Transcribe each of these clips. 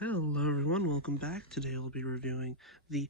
Hello everyone, welcome back. Today we'll be reviewing the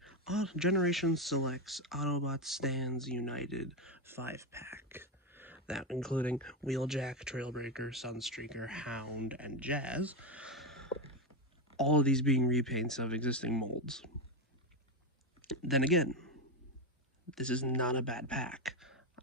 Generation Selects Autobot Stands United 5-pack. That including Wheeljack, Trailbreaker, Sunstreaker, Hound, and Jazz. All of these being repaints of existing molds. Then again, this is not a bad pack.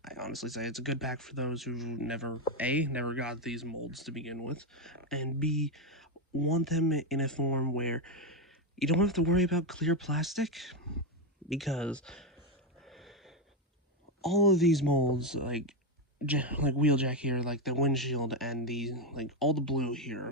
I honestly say it's a good pack for those who never got these molds to begin with, and B, want them in a form where you don't have to worry about clear plastic, because all of these molds, like Wheeljack here, like the windshield and the all the blue here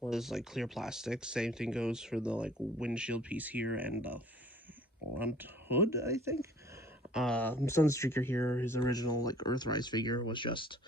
was like clear plastic. Same thing goes for the windshield piece here and the front hood, I think. Sunstreaker here, his original Earthrise figure, was just,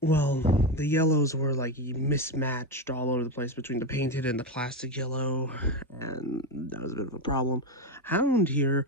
well, the yellows were mismatched all over the place between the painted and the plastic yellow, and that was a bit of a problem. Hound here,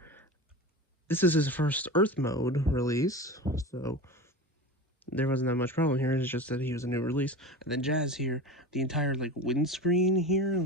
this is his first Earth mode release, so there wasn't that much problem here. It's just that he was a new release. And then Jazz here, the entire windscreen here,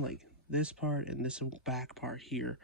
this part and this back part here,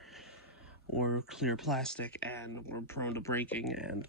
were clear plastic and were prone to breaking, and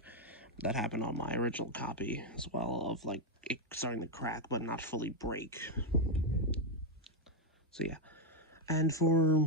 that happened on my original copy as well, of it starting to crack but not fully break. So yeah, and for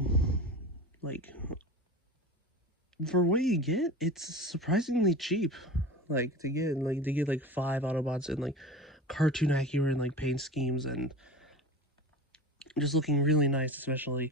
what you get, it's surprisingly cheap. To get 5 Autobots in cartoon accurate paint schemes, and just looking really nice, especially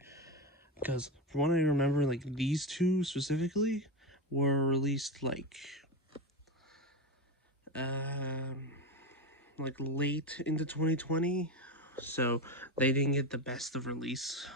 because from what I remember, these two specifically were released late into 2020, so they didn't get the best of release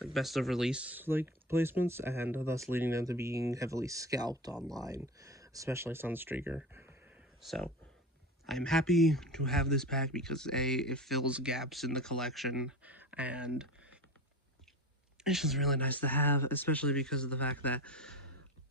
placements, and thus leading them to being heavily scalped online, especially Sunstreaker. So I'm happy to have this pack because it fills gaps in the collection, and it's just really nice to have, especially because of the fact that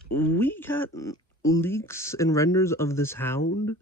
we got leaks and renders of this Hound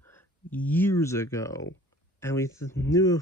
years ago, and we knew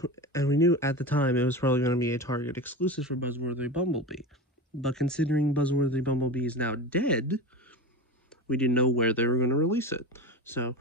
at the time it was probably going to be a Target exclusive for Buzzworthy Bumblebee. But considering Buzzworthy Bumblebee is now dead, we didn't know where they were going to release it. So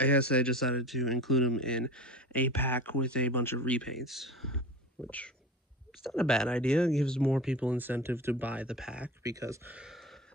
I guess I decided to include them in a pack with a bunch of repaints, which is not a bad idea. It gives more people incentive to buy the pack, because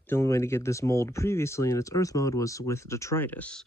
the only way to get this mold previously in its Earth mode was with detritus.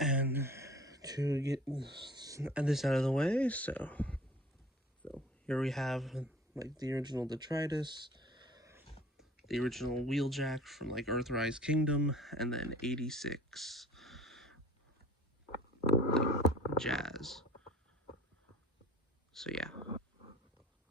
And to get this out of the way, so here we have the original detritus, the original Wheeljack from Earthrise Kingdom, and then 86 Jazz. So yeah,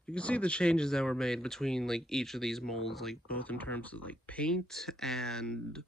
you can see the changes that were made between each of these molds, both in terms of paint and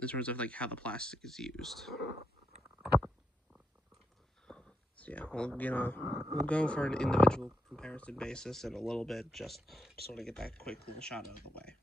in terms of how the plastic is used. So yeah, we'll go for an individual comparison basis in a little bit. Just want to get that quick little shot out of the way.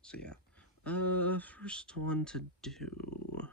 So yeah, first one to do.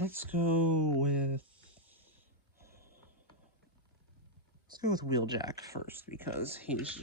Let's go with Wheeljack first, because he's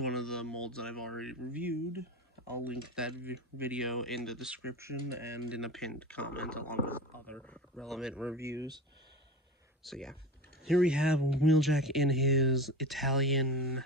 one of the molds that I've already reviewed. I'll link that video in the description and in a pinned comment, along with other relevant reviews. So yeah, here we have Wheeljack in his Italian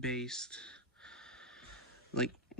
based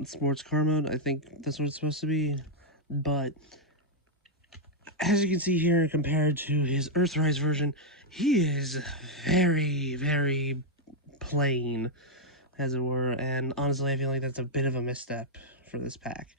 sports car mode. I think that's what it's supposed to be, but as you can see here, compared to his Earthrise version, he is very, very plain, as it were, and honestly, I feel like that's a bit of a misstep for this pack.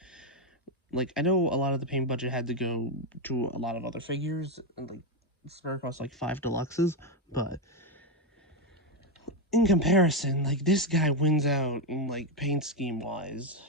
I know a lot of the paint budget had to go to a lot of other figures, and spread across 5 deluxes, but in comparison, this guy wins out in paint scheme wise.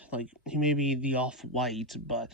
He may be the off-white, but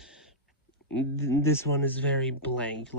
this one is very blank.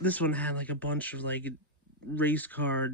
This one had a bunch of race car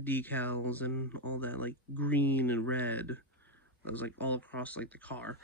decals and all that green and red that was all across the car,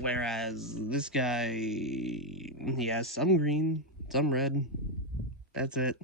Whereas this guy, he has some green, some red. That's it.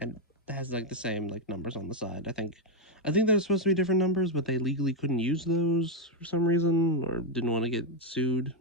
And it has like the same like numbers on the side. I think there's supposed to be different numbers, but they legally couldn't use those for some reason, or didn't want to get sued.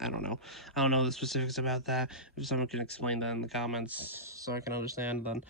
I don't know. I don't know the specifics about that. If someone can explain that in the comments so I can understand, then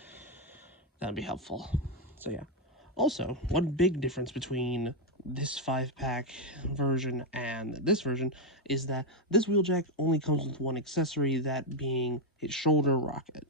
that'd be helpful. So yeah. Also, one big difference between this 5-pack version and this version is that this wheeljack only comes with one accessory, that being his shoulder rocket.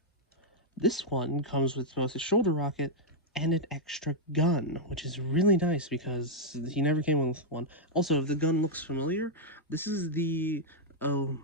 This one comes with both his shoulder rocket and an extra gun, which is really nice because he never came with one. Also, if the gun looks familiar, this is the, oh,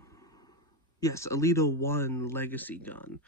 yes, Alita 1 Legacy gun.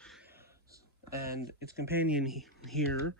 And its companion here,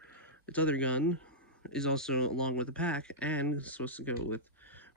its other gun, is also along with the pack and supposed to go with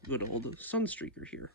good old Sunstreaker here.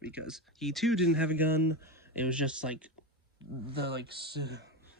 Because he too didn't have a gun, it was just like, it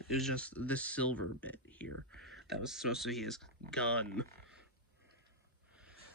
was just this silver bit here that was supposed to be his gun.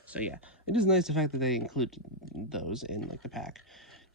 So yeah, it is nice the fact that they include those in like the pack.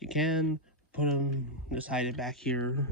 You can put them, just hide it back here.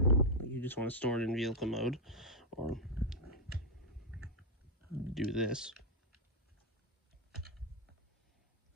You just want to store it in vehicle mode, or do this.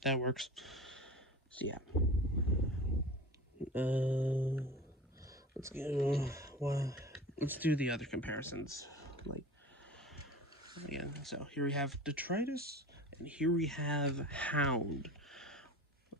That works. So yeah. Let's go. Let's do the other comparisons. Like, again, so here we have Detritus, and here we have Hound.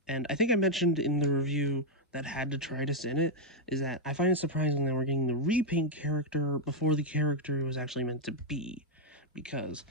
And I think I mentioned in the review that had Detritus in it, is that I find it surprising that we're getting the repaint character before the character was actually meant to be. Because,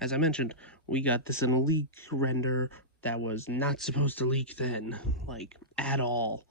as I mentioned, we got this in a leak render that was not supposed to leak then, like, at all.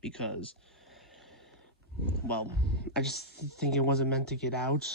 Because, well, I just think it wasn't meant to get out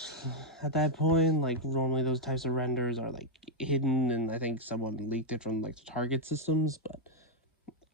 at that point. Like, normally those types of renders are, like, hidden, and I think someone leaked it from, like, the target systems, but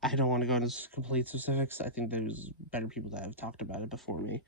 I don't want to go into complete specifics. I think there's better people that have talked about it before me.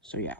So yeah,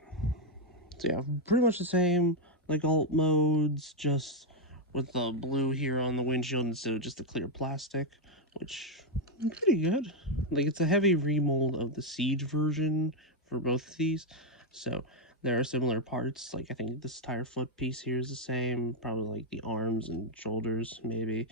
pretty much the same, like, alt modes, just with the blue here on the windshield instead of just the clear plastic, which is pretty good. Like, it's a heavy remold of the Siege version for both of these, so there are similar parts. Like, I think this tire foot piece here is the same, probably like the arms and shoulders maybe.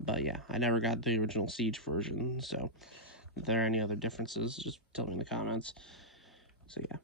But yeah, I never got the original Siege version, so if there are any other differences, just tell me in the comments. So yeah.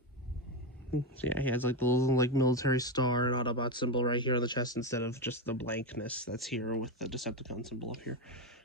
So yeah, he has like the little like military star and Autobot symbol right here on the chest instead of just the blankness that's here with the Decepticon symbol up here.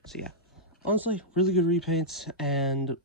So yeah, honestly, really good repaints, and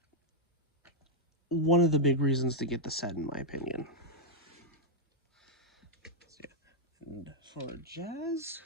one of the big reasons to get the set, in my opinion. So yeah, and for Jazz,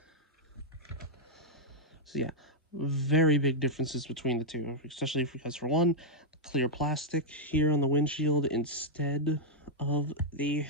so yeah, very big differences between the two, especially because, for one, the clear plastic here on the windshield instead of the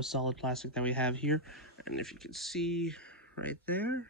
solid plastic that we have here. And if you can see right there,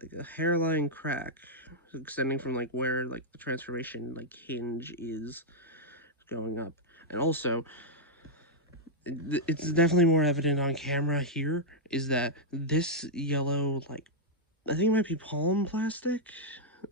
like a hairline crack extending from like where like the transformation like hinge is going up. And also, it's definitely more evident on camera here, is that this yellow, like, I think it might be palm plastic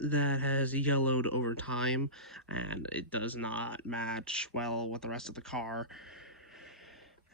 that has yellowed over time, and it does not match well with the rest of the car.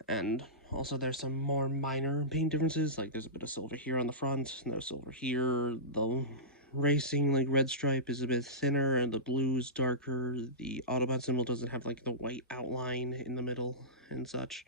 And also there's some more minor paint differences, like there's a bit of silver here on the front, no silver here, the racing like red stripe is a bit thinner and the blue is darker, the Autobot symbol doesn't have like the white outline in the middle and such,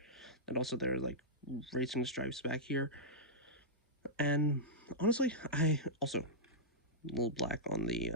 and also there are like racing stripes back here. And honestly, I also a little black on the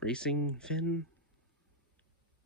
racing fin.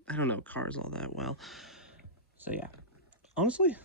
I don't know cars all that well. So yeah, honestly,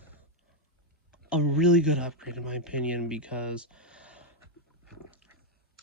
a really good upgrade in my opinion, because,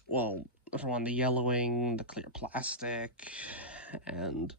well, for one, the yellowing, the clear plastic, and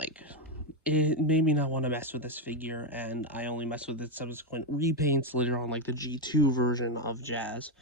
like, it made me not want to mess with this figure, and I only mess with its subsequent repaints later on, like the G2 version of Jazz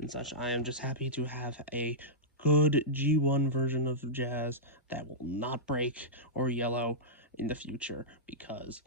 and such. I am just happy to have a good G1 version of Jazz that will not break or yellow in the future, because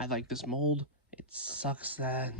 I like this mold. It sucks that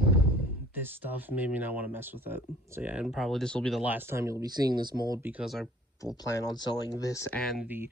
this stuff made me not want to mess with it. So yeah, and probably this will be the last time you'll be seeing this mold, because I will plan on selling this and the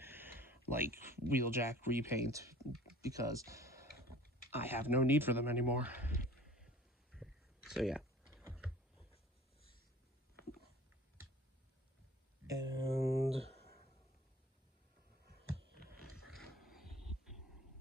like wheeljack repaint, because I have no need for them anymore. So yeah. And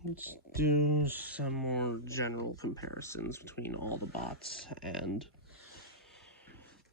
let's do some more general comparisons between Autobots and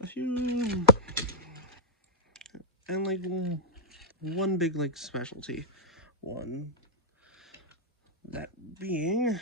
a few, and like one big like specialty one, that being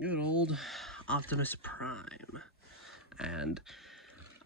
good old Optimus Prime. And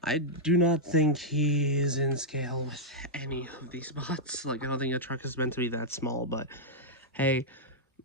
I do not think he is in scale with any of these bots. Like, I don't think a truck is meant to be that small, but hey,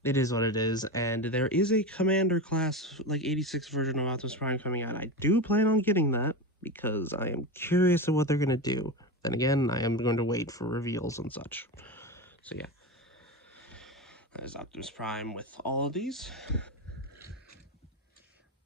it is what it is. And there is a Commander class, like 86 version of Optimus Prime coming out. I do plan on getting that, because I am curious of what they're going to do. Then again, I am going to wait for reveals and such. So yeah, that is Optimus Prime with all of these.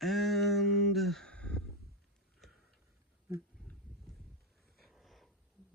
And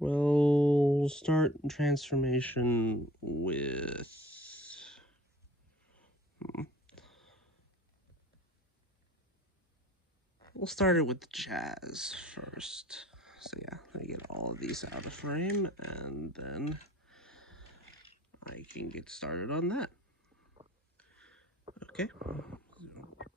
we'll start transformation with... We'll start it with Jazz first. So yeah, let me get all of these out of frame, and then I can get started on that. Okay,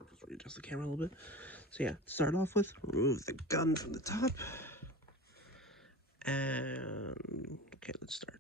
just readjust the camera a little bit. So yeah, start off with remove the gun from the top. And okay, let's start.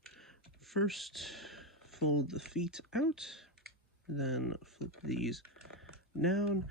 First, fold the feet out, then flip these down.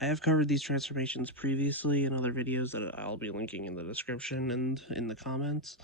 I have covered these transformations previously in other videos that I'll be linking in the description and in the comments.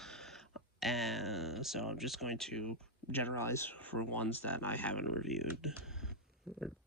And so I'm just going to generalize for ones that I haven't reviewed,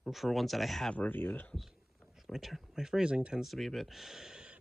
or for ones that I have reviewed. My phrasing tends to be a bit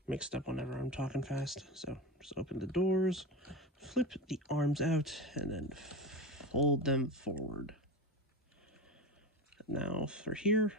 mixed up whenever I'm talking fast. So just open the doors, flip the arms out, and then fold them forward. Now for here,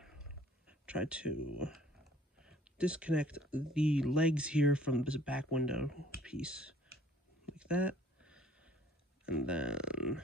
try to disconnect the legs here from this back window piece, like that. And then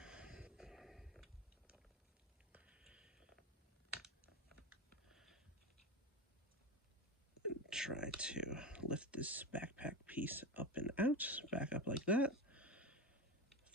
try to lift this backpack piece up and out, back up like that.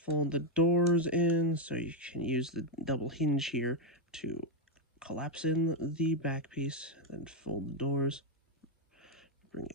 Fold the doors in so you can use the double hinge here to collapse in the back piece, then fold the doors, bring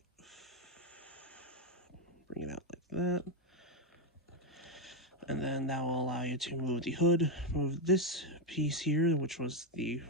it out like that. And then that will allow you to move the hood, move this piece here, which was the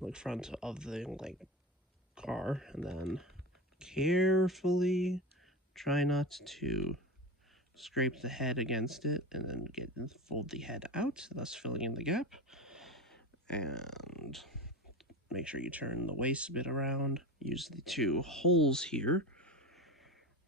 like front of the like car, and then carefully try not to scrape the head against it, and then fold the head out, thus filling in the gap. And make sure you turn the waist bit around. Use the two holes here.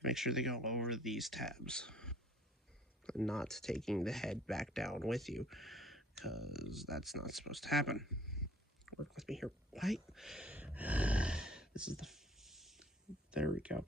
Make sure they go over these tabs. Not taking the head back down with you, because that's not supposed to happen. Work with me here. Right? This is the... There we go.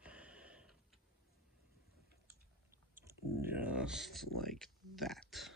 Just like that.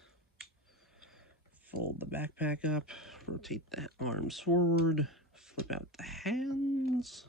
Fold the backpack up, rotate the arms forward, flip out the hands.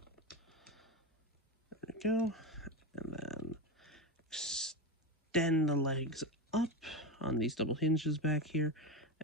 There we go. And then extend the legs up on these double hinges back here,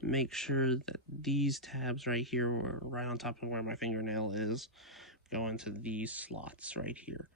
and make sure that these tabs right here, or right on top of where my fingernail is, go into these slots right here.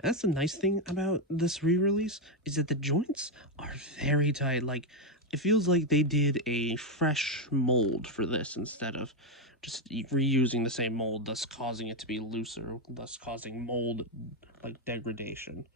And that's the nice thing about this re-release, is that the joints are very tight. Like, it feels like they did a fresh mold for this instead of just reusing the same mold, thus causing it to be looser, thus causing mold like degradation.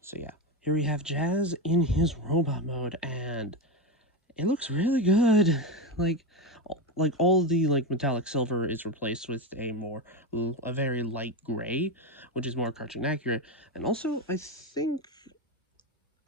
So yeah, here we have Jazz in his robot mode, and it looks really good. Like all the like metallic silver is replaced with a very light gray, which is more cartoon accurate. And also, I think,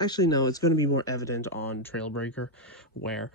actually no, it's going to be more evident on Trailbreaker, where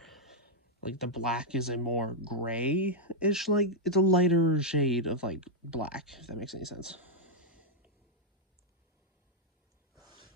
like the black is a more gray-ish, like it's a lighter shade of like black, if that makes any sense.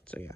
So yeah.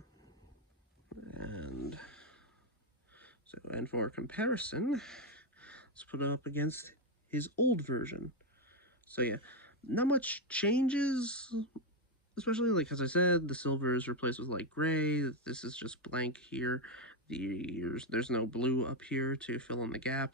And for comparison, let's put it up against his old version. So yeah, not much changes, especially like as I said, the silver is replaced with light gray. This is just blank here. There's no blue up here to fill in the gap.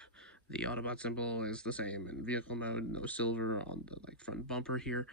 The Autobot symbol is the same in vehicle mode. No silver on the like front bumper here.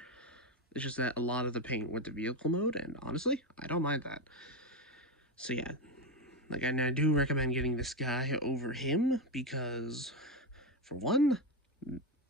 It's just that a lot of the paint went to vehicle mode, and honestly, I don't mind that. So yeah, like, and I do recommend getting this guy over him because, for one,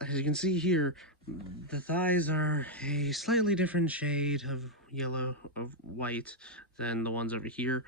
as you can see here, the thighs are a slightly different shade of yellow, of white, than the ones over here.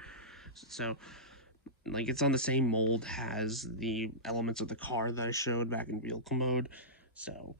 So, like, it's on the same mold as the elements of the car that I showed back in vehicle mode. So,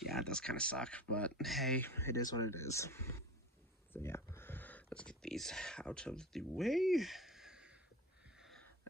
yeah, it does kind of suck, but hey, it is what it is. So, yeah, let's get these out of the way.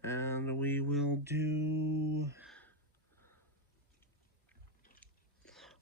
And we will do...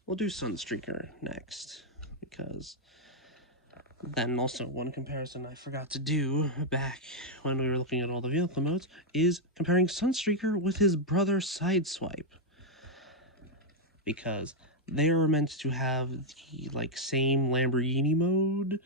We'll do Sunstreaker next, because then also one comparison I forgot to do back when we were looking at all the vehicle modes is comparing Sunstreaker with his brother Sideswipe, because they are meant to have the like same Lamborghini mode,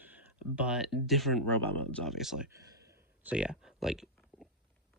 but different robot modes, obviously. So yeah, like,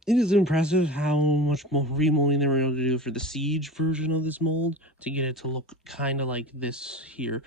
it is impressive how much more remolding they were able to do for the Siege version of this mold to get it to look kind of like this here.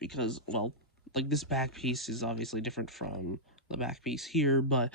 Because, well, like, this back piece is obviously different from the back piece here, but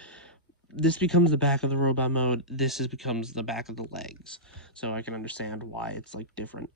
this becomes the back of the robot mode, this becomes the back of the legs. So I can understand why it's, like, different.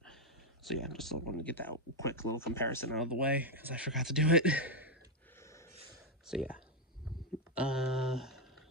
So yeah, just wanted to get that quick little comparison out of the way, because I forgot to do it. So yeah.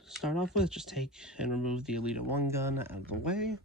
Start off with, just take and remove the Elite 1 gun out of the way.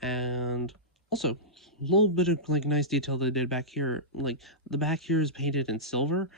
And also, a little bit of like nice detail they did back here. Like, the back here is painted in silver,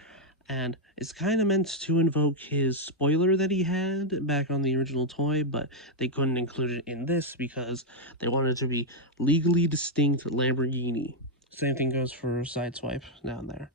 and it's kind of meant to invoke his spoiler that he had back on the original toy, but they couldn't include it in this because they wanted it to be legally distinct Lamborghini. Same thing goes for Sideswipe down there.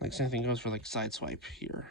Like, same thing goes for like Sideswipe here.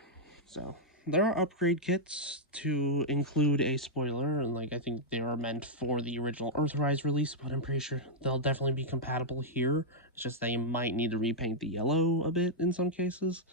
So there are upgrade kits to include a spoiler, and like I think they are meant for the original Earthrise release, but I'm pretty sure they'll definitely be compatible here. It's just they might need to repaint the yellow a bit in some cases.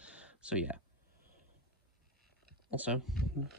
So yeah. Also,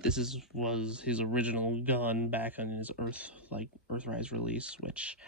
this was his original gun back on his Earthrise release, which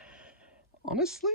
honestly,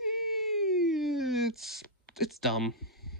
it's dumb.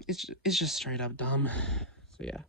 It's just straight up dumb. So yeah.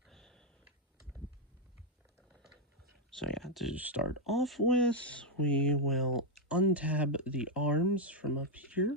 So yeah, to start off with, we will untab the arms from up here,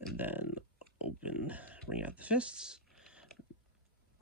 and then bring out the fists,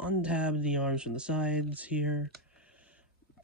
untab the arms from the sides here,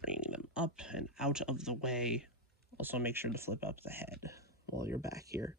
bringing them up and out of the way. Also make sure to flip up the head while you're back here.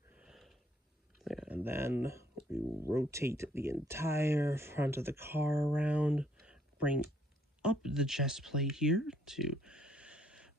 And then we rotate the entire front of the car around, bring up the chest plate here to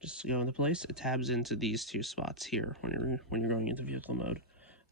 just go into place. It tabs into these two spots here when you're going into vehicle mode,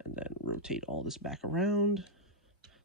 and then rotate all this back around,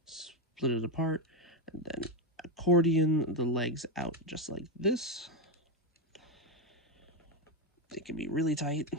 split it apart, and then accordion the legs out just like this. They can be really tight.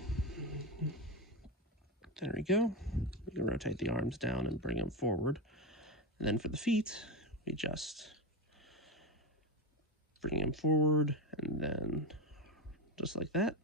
There we go. You can rotate the arms down and bring them forward, and then for the feet, we just bring them forward, and then just like that.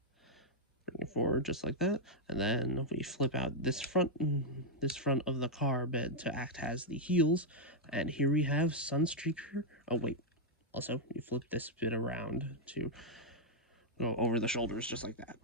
Bring it forward just like that, and then we flip out this front of the car bed to act as the heels, and here we have Sunstreaker. Oh wait, also you flip this bit around to go over the shoulders just like that.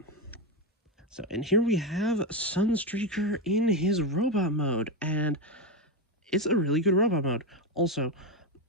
So, and here we have Sunstreaker in his robot mode, and it's a really good robot mode. Also,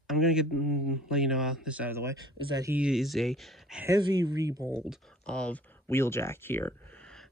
I'm gonna let you know this out of the way, is that he is a heavy remold of Wheeljack here,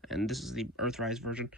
and this is the Earthrise version.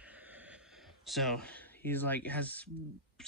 So he's like has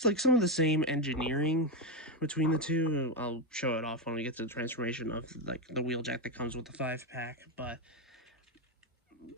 like some of the same engineering between the two. I'll show it off when we get to the transformation of like the Wheeljack that comes with the 5-pack, but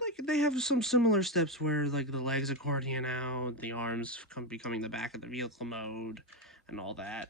like they have some similar steps where like the legs accordion out, the arms becoming the back of the vehicle mode, and all that.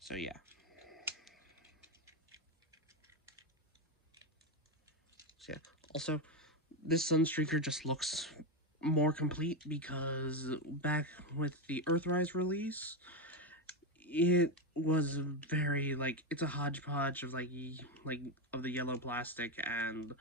So yeah. So yeah. Also, this Sunstreaker just looks more complete because back with the Earthrise release, it was very like it's a hodgepodge of like of the yellow plastic, and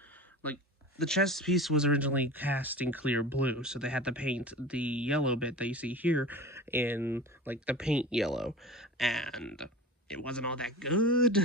like the chest piece was originally cast in clear blue, so they had to paint the yellow bit that you see here in like the paint yellow, and it wasn't all that good,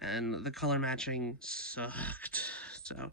and the color matching sucked. So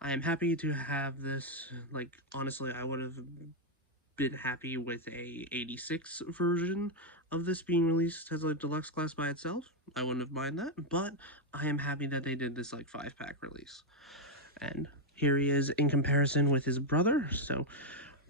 I am happy to have this. Like honestly, I would have been happy with a 86 version of this being released as a deluxe class by itself. I wouldn't have minded that, but I am happy that they did this like 5-pack release. And here he is in comparison with his brother, so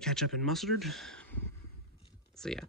ketchup and mustard. So yeah,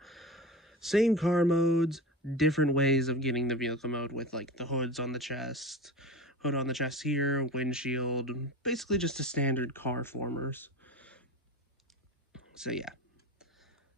same car modes, different ways of getting the vehicle mode with like the hoods on the chest, hood on the chest here, windshield, basically just a standard car formers. So yeah.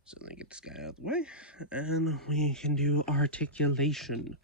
So let me get this guy out of the way, and we can do articulation.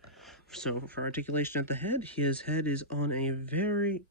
So for articulation at the head, his head is on a very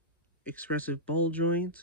expressive ball joint.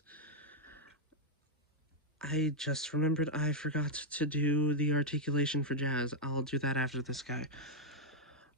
I just remembered I forgot to do the articulation for Jazz. I'll do that after this guy.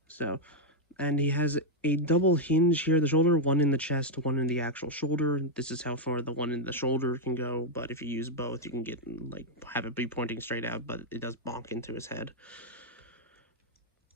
So, and he has a double hinge here, the shoulder, one in the chest, one in the actual shoulder. This is how far the one in the shoulder can go, but if you use both, you can get, like, have it be pointing straight out, but it does bonk into his head.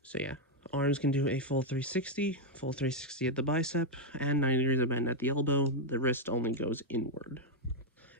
So yeah, arms can do a full 360 at the bicep, and 90 degrees of bend at the elbow. The wrist only goes inward.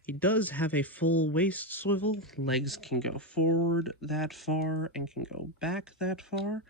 He does have a full waist swivel. Legs can go forward that far and can go back that far.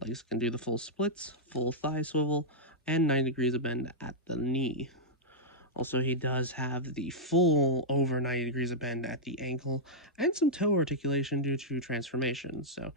Legs can do the full splits, full thigh swivel, and 90 degrees of bend at the knee. Also, he does have the full over 90 degrees of bend at the ankle, and some toe articulation due to transformation, so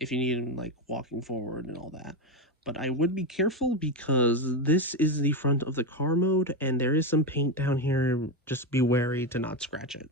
if you need him like walking forward and all that. But I would be careful because this is the front of the car mode, and there is some paint down here. Just be wary to not scratch it.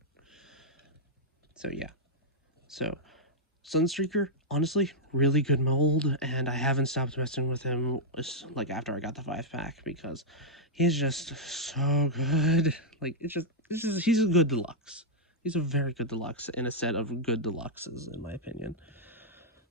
So yeah. So Sunstreaker, honestly, really good mold, and I haven't stopped messing with him like after I got the 5-pack because he's just so good. Like he's a good deluxe. He's a very good deluxe in a set of good deluxes, in my opinion.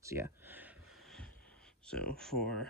So yeah. So for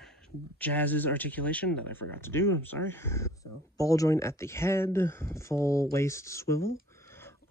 Jazz's articulation that I forgot to do, I'm sorry. So ball joint at the head, full waist swivel.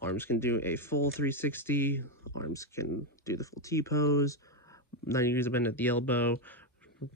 Arms can do a full 360. Arms can do the full T-pose. 90 degrees of bend at the elbow.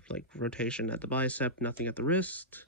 Like rotation at the bicep, nothing at the wrist.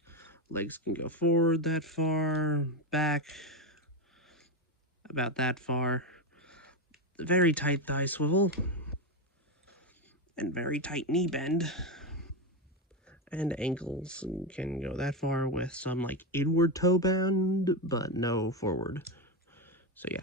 Legs can go forward that far, back about that far. Very tight thigh swivel. And very tight knee bend. And ankles can go that far with some like inward toe bend, but no forward. So yeah.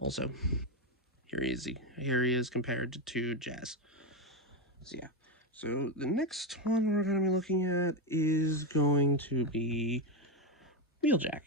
Also, here he is compared to Jazz. So yeah. So the next one we're going to be looking at is going to be Wheeljack.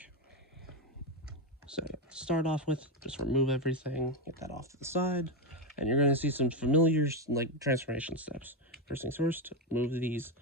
So yeah, start off with just remove everything, get that off to the side, and you're going to see some familiar like transformation steps. First things first, move these,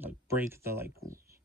like break the like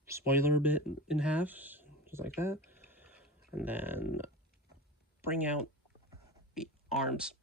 spoiler bit in half, just like that, and then bring out the arms.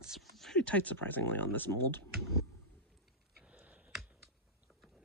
It's very tight, surprisingly, on this mold.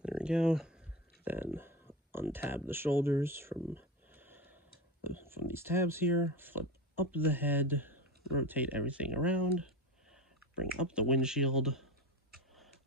There we go. Then untab the shoulders from these tabs here, flip up the head, rotate everything around, bring up the windshield,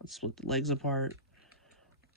split the legs apart,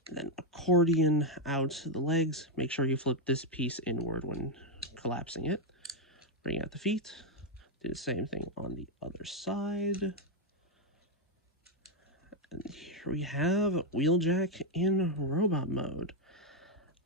and then accordion out the legs. Make sure you flip this piece inward when collapsing it. Bring out the feet. Do the same thing on the other side. And here we have Wheeljack in robot mode.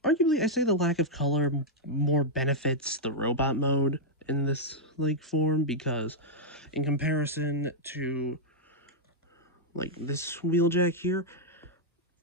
Arguably, I say the lack of color more benefits the robot mode in this like form, because in comparison to like this Wheeljack here,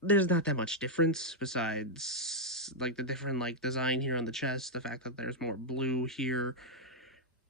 there's not that much difference besides like the different like design here on the chest, the fact that there's more blue here,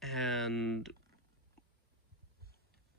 and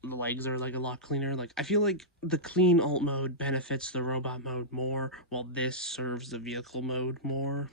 the legs are like a lot cleaner. Like I feel like the clean alt mode benefits the robot mode more, while this serves the vehicle mode more.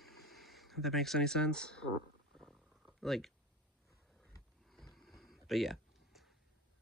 If that makes any sense. Like, but yeah.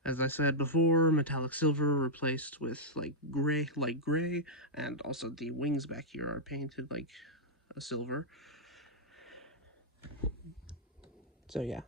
As I said before, metallic silver replaced with like gray, light gray, and also the wings back here are painted like a silver. So yeah.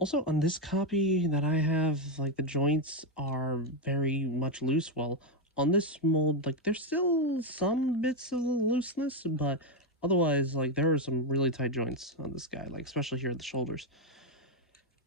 Also, on this copy that I have, like the joints are very much loose. Well, on this mold, like there's still some bits of looseness, but otherwise, like there are some really tight joints on this guy, like especially here at the shoulders.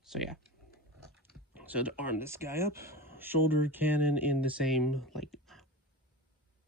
So yeah. So to arm this guy up, shoulder cannon in the same like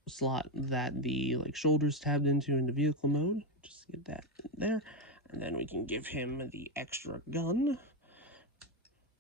slot that the like shoulders tabbed into in the vehicle mode. Just get that in there, and then we can give him the extra gun,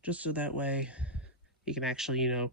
just so that way he can actually, you know,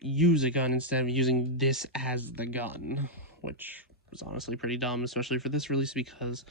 use a gun instead of using this as the gun, which was honestly pretty dumb, especially for this release, because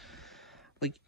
like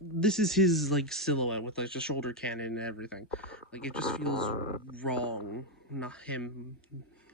this is his like silhouette with like the shoulder cannon and everything. Like it just feels wrong, not him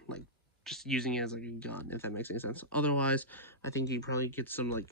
like just using it as like a gun, if that makes any sense. Otherwise, I think you probably get some like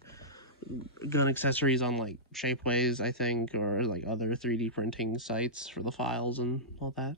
gun accessories on like Shapeways, I think, or like other 3D printing sites for the files and all that.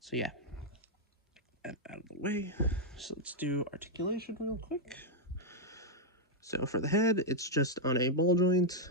So yeah, that out of the way. So let's do articulation real quick. So for the head, it's just on a ball joint.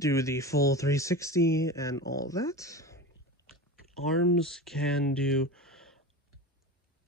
Do the full 360 and all that. Arms can do,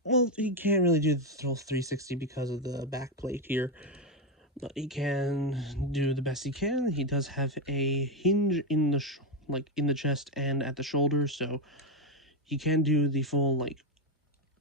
well, he can't really do the full 360 because of the back plate here, but he can do the best he can. He does have a hinge in the like in the chest and at the shoulder, so he can do the full like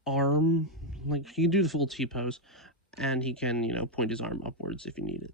arm, like he can do the full T-pose, and he can, you know, point his arm upwards if you need it.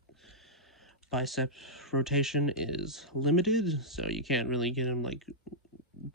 Bicep rotation is limited, so you can't really get him like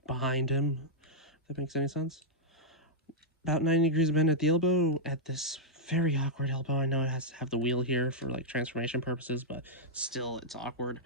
behind him, if that makes any sense. About 90 degrees of bend at the elbow, at this very awkward elbow. I know it has to have the wheel here for like transformation purposes, but still it's awkward.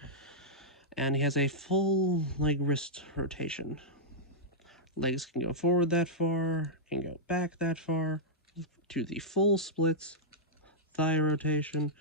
And he has a full like wrist rotation. Legs can go forward that far, can go back that far, to the full splits, thigh rotation,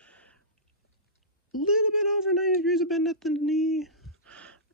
a little bit over 90 degrees of bend at the knee,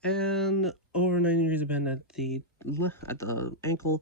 and over 90 degrees of bend at the ankle.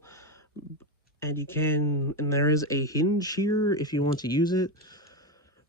And you can, and there is a hinge here if you want to use it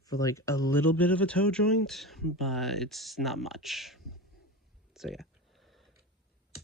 for like a little bit of a toe joint, but it's not much. So yeah,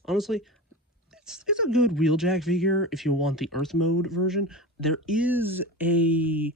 honestly, it's a good wheeljack figure if you want the Earth mode version. There is the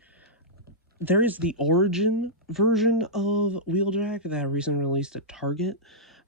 Origin version of wheeljack that recently released at Target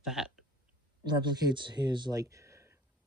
that replicates his like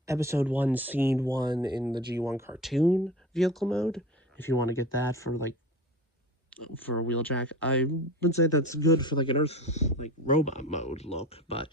episode 1 scene 1 in the G1 cartoon vehicle mode. If you want to get that for like for a wheeljack, I would say that's good for like an Earth like robot mode look, but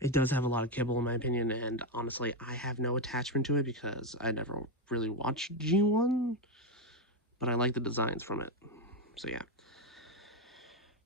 it does have a lot of kibble in my opinion, and honestly I have no attachment to it because I never really watched G1, but I like the designs from it. So yeah.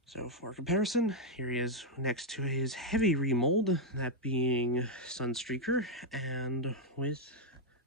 So for comparison, here he is next to his heavy remold, that being Sunstreaker, and with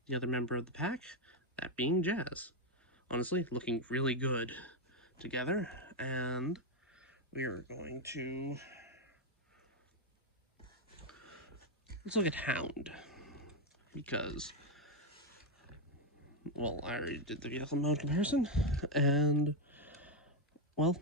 the other member of the pack, that being Jazz. Honestly, looking really good together, and we are going to, let's look at Hound, because, well, I already did the vehicle mode comparison, and, well,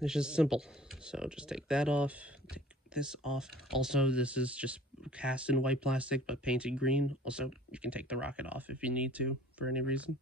it's just simple. So just take that off, take this off. Also, this is just cast in white plastic but painted green. Also, you can take the rocket off if you need to for any reason.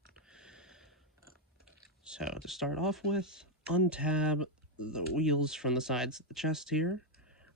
So to start off with, untab the wheels from the sides of the chest here,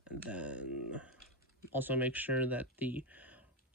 and then also make sure that the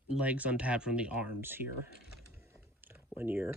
legs untab from the arms here when you're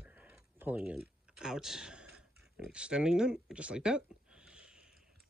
pulling it out and extending them, just like that.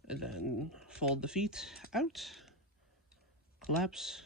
And then fold the feet out, collapse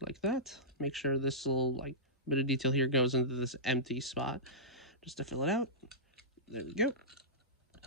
like that. Make sure this little like bit of detail here goes into this empty spot just to fill it out. there we go.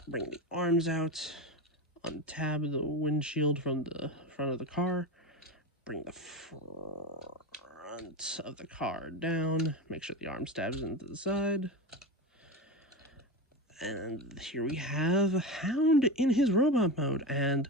Bring the arms out, untab the windshield from the front of the car, bring the front of the car down, make sure the arm stabs into the side. And here we have Hound in his robot mode, and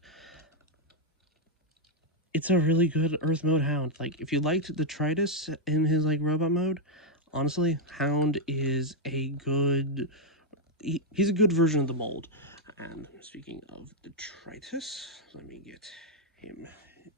it's a really good Earth mode Hound. Like, if you liked the Detritus in his, like, robot mode, honestly, Hound is a good... He's a good version of the mold. And speaking of Detritus, let me get him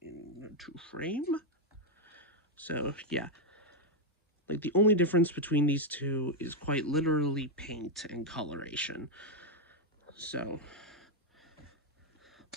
into frame. So, yeah. Like, the only difference between these two is quite literally paint and coloration. So,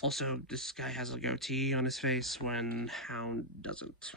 also, this guy has a goatee on his face when Hound doesn't.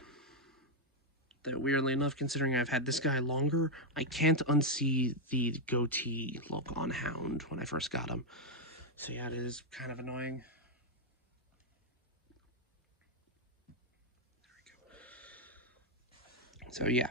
Though, weirdly enough, considering I've had this guy longer, I can't unsee the goatee look on Hound when I first got him. So yeah, it is kind of annoying. There we go. So yeah.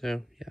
So yeah,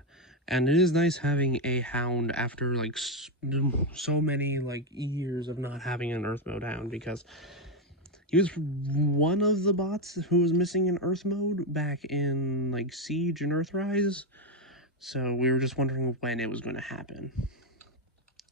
and it is nice having a Hound after like so many like years of not having an Earth mode Hound, because he was one of the bots who was missing in Earth mode back in like Siege and Earthrise. So we were just wondering when it was going to happen.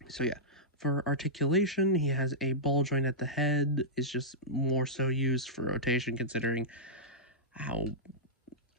So yeah, for articulation, he has a ball joint at the head. It's just more so used for rotation, considering how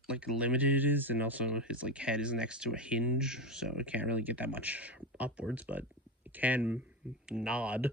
like limited it is, and also his like head is next to a hinge, so it can't really get that much upwards, but it can nod.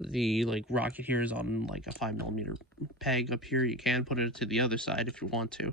The like rocket here is on like a 5mm peg up here. You can put it to the other side if you want to,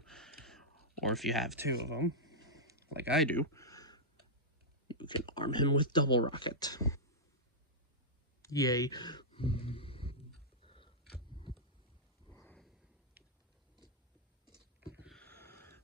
or if you have two of them, like I do, you can arm him with double rocket. Yay.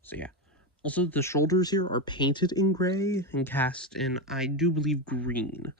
So yeah. Also, the shoulders here are painted in gray and cast in, I do believe, green.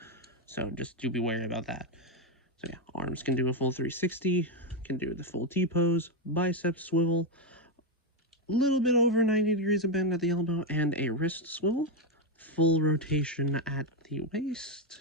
So just do be wary about that. So yeah, arms can do a full 360, can do the full T-pose, biceps swivel, a little bit over 90 degrees of bend at the elbow, and a wrist swivel. Full rotation at the waist.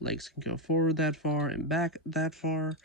Legs can go forward that far and back that far.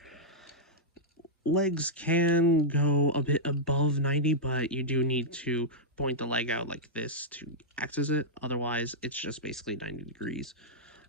Legs can go a bit above 90, but you do need to point the leg out like this to access it. Otherwise, it's just basically 90 degrees.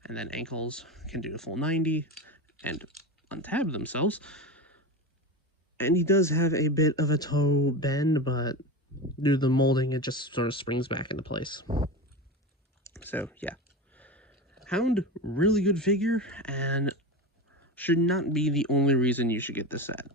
And then ankles can do a full 90 and untab themselves. And he does have a bit of a toe bend, but due to the molding, it just sort of springs back into place. So, yeah. Hound, really good figure, and should not be the only reason you should get this set,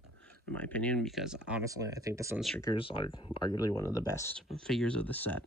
in my opinion, because honestly, I think the Sunstreakers are arguably one of the best figures of the set.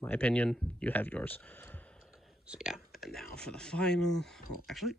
My opinion, you have yours. So yeah, and now for the final, well, actually,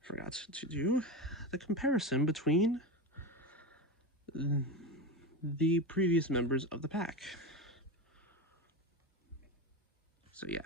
forgot to do the comparison between the previous members of the pack. So yeah,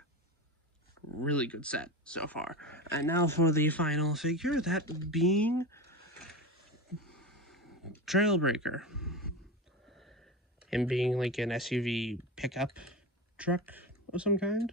really good set so far. And now for the final figure, that being Trailbreaker. Him being like an SUV pickup truck of some kind.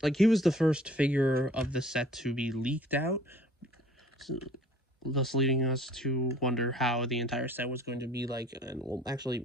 Like, he was the first figure of the set to be leaked out, so, thus leading us to wonder how the entire set was going to be like, and well, actually,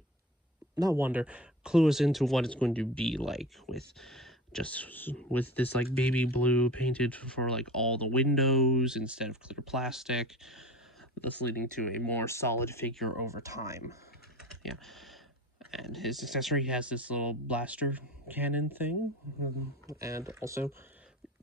not wonder, clue us into what it's going to be like with this like baby blue painted for like all the windows instead of clear plastic, thus leading to a more solid figure over time. Yeah. And his accessory has this little blaster cannon thing, and also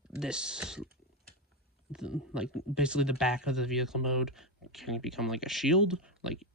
this, like, basically the back of the vehicle mode can become like a shield. Like,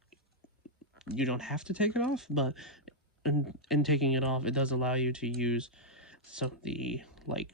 you don't have to take it off, but in taking it off, it does allow you to use some of the, like,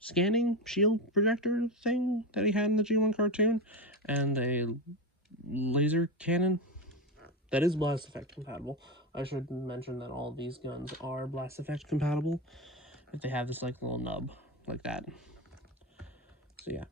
scanning shield projector thing that he had in the G1 cartoon, and a laser cannon that is blast effect compatible. I should mention that all these guns are blast effect compatible if they have this like little nub like that. So yeah.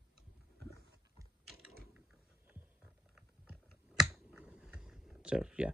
So yeah.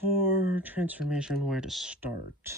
For transformation, where to start?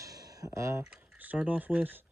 Start off with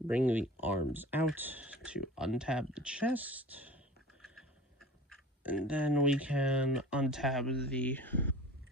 bring the arms out to untab the chest. And then we can untab the...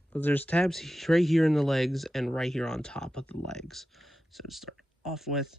because there's tabs right here in the legs and right here on top of the legs. So to start off with,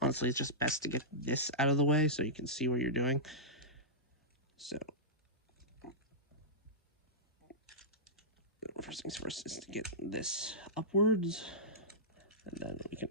honestly, it's just best to get this out of the way so you can see what you're doing. So first things first is to get this upwards, and then we can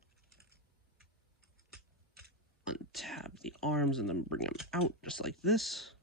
untab the arms and then bring them out just like this.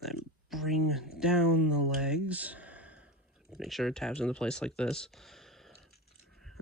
Then bring down the legs. Make sure it tabs into place like this.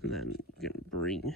And then you can bring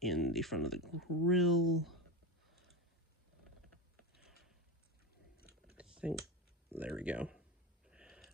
in the front of the grill. I think, there we go.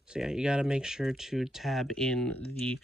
So yeah, you gotta make sure to tab in the,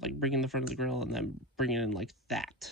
like bring in the front of the grill and then bring it in like that.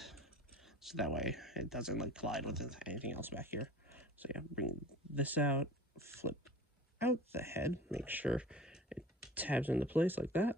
So that way it doesn't like collide with anything else back here. So yeah, bring this out, flip out the head, make sure it tabs into place like that.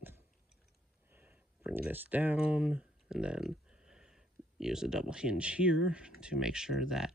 Bring this down, and then use a double hinge here to make sure that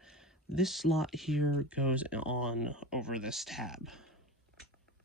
this slot here goes on over this tab.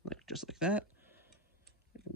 Like just like that.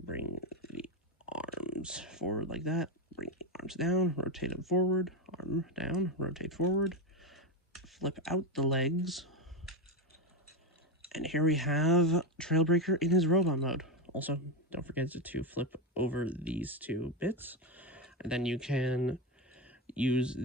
Bring the arms forward like that. Bring the arms down, rotate them forward, arm down, rotate forward. Flip out the legs. And here we have Trailbreaker in his robot mode. Also, don't forget to flip over these two bits. And then you can use,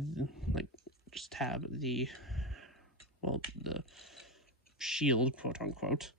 like, just tab the, well, the shield, quote unquote,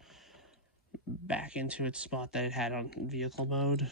back into its spot that it had on vehicle mode.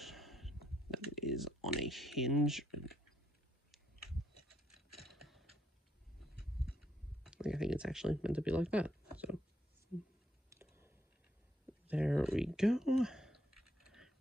That is on a hinge. I think it's actually meant to be like that. So there we go.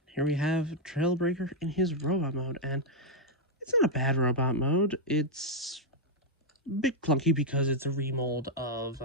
Here we have Trailbreaker in his robot mode, and it's not a bad robot mode. It's a bit clunky because it's a remold of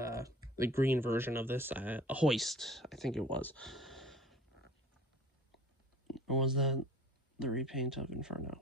the green version of this, a Hoist, I think it was. Or was that the repaint of Inferno?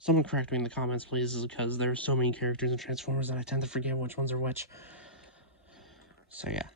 Someone correct me in the comments, please, because there's so many characters in Transformers that I tend to forget which ones are which. So yeah.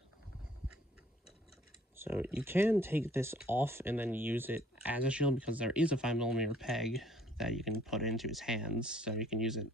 So you can take this off and then use it as a shield because there is a 5mm peg that you can put into his hands. So you can use it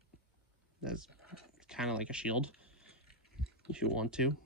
as kind of like a shield if you want to.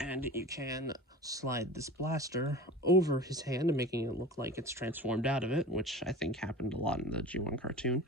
And you can slide this blaster over his hand, making it look like it's transformed out of it, which I think happened a lot in the G1 cartoon.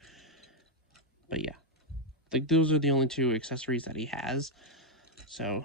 But yeah, like those are the only two accessories that he has. So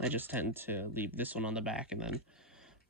I just tend to leave this one on the back and then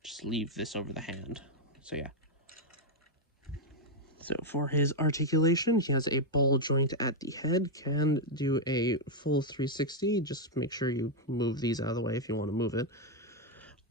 just leave this over the hand. So yeah. So for his articulation, he has a ball joint at the head, can do a full 360. Just make sure you move these out of the way if you want to move it.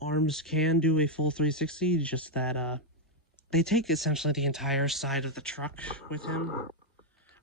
Arms can do a full 360, just that they take essentially the entire side of the truck with him.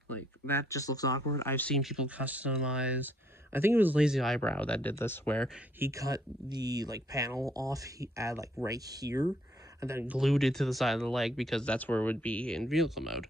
Like, that just looks awkward. I've seen people customize, I think it was Lazy Eyebrow that did this, where he cut the, like, panel off at, like, right here, and then glued it to the side of the leg, because that's where it would be in vehicle mode.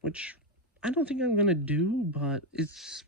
Which, I don't think I'm gonna do, but it's,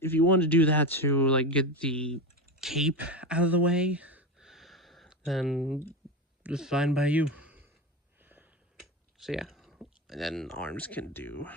if you want to do that to, like, get the cape out of the way, then it's fine by you. So yeah, and then arms can do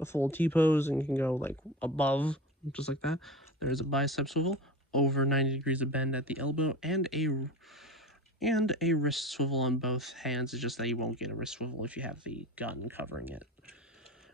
a full T-pose and can go like above, just like that. There is a bicep swivel, over 90 degrees of bend at the elbow, and a wrist swivel on both hands. It's just that you won't get a wrist swivel if you have the gun covering it.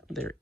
There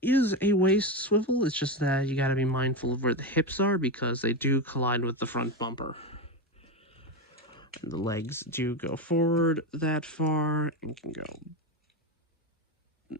is a waist swivel, it's just that you gotta be mindful of where the hips are because they do collide with the front bumper. And the legs do go forward that far and can go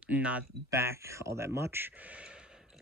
not back all that much.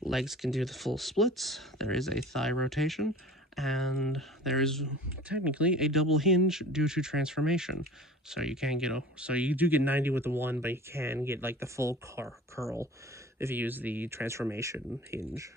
Legs can do the full splits. There is a thigh rotation, and there is technically a double hinge due to transformation. So you can get so you do get 90 with the one, but you can get like the full curl if you use the transformation hinge.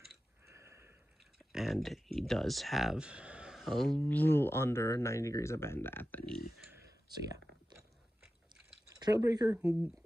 and he does have a little under 90 degrees of bend at the knee. So yeah, Trailbreaker,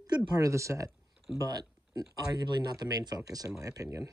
good part of the set, but arguably not the main focus in my opinion.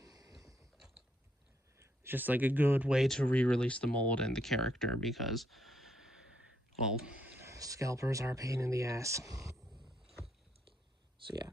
Just like a good way to re-release the mold and the character because, well, scalpers are a pain in the ass. So yeah,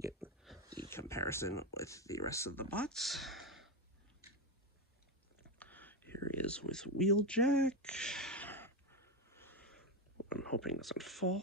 get the comparison with the rest of the bots. Here he is with Wheeljack. I'm hoping doesn't fall.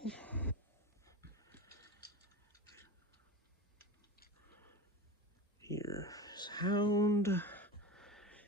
Here is Hound.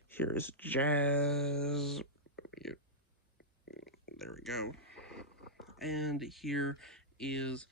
Here is Jazz. There we go. And here is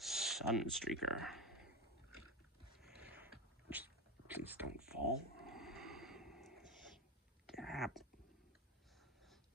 Sunstreaker. Just please don't fall.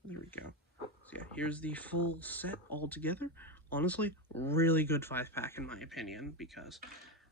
There we go. So yeah, here's the full set all together. Honestly, really good 5-pack in my opinion, because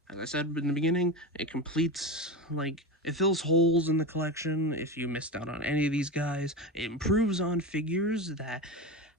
as I said in the beginning, it completes, like, it fills holes in the collection if you missed out on any of these guys. It improves on figures that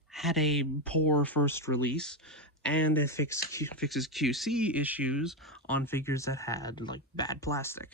had a poor first release, and it fixes QC issues on figures that had, like, bad plastic.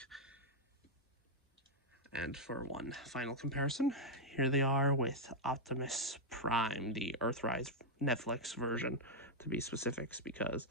And for one final comparison, here they are with Optimus Prime, the Earthrise Netflix version, to be specifics, because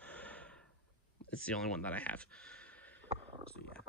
it's the only one that I have. So yeah,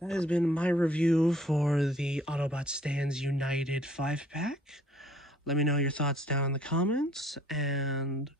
that has been my review for the Autobot Stands United 5-pack. Let me know your thoughts down in the comments, and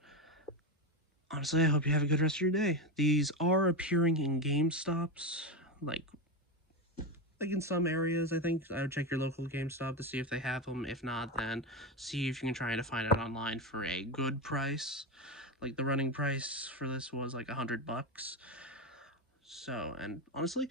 honestly, I hope you have a good rest of your day. These are appearing in GameStops, like in some areas. I think I would check your local GameStop to see if they have them. If not, then see if you can try to find it online for a good price. Like, the running price for this was like $100. So, and honestly,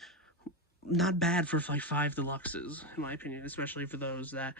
not bad for like 5 deluxes, in my opinion, especially for those that,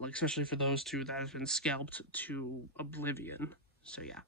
like, especially for those two that have been scalped to oblivion. So yeah,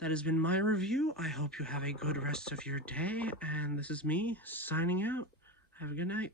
that has been my review. I hope you have a good rest of your day, and this is me signing out. Have a good night.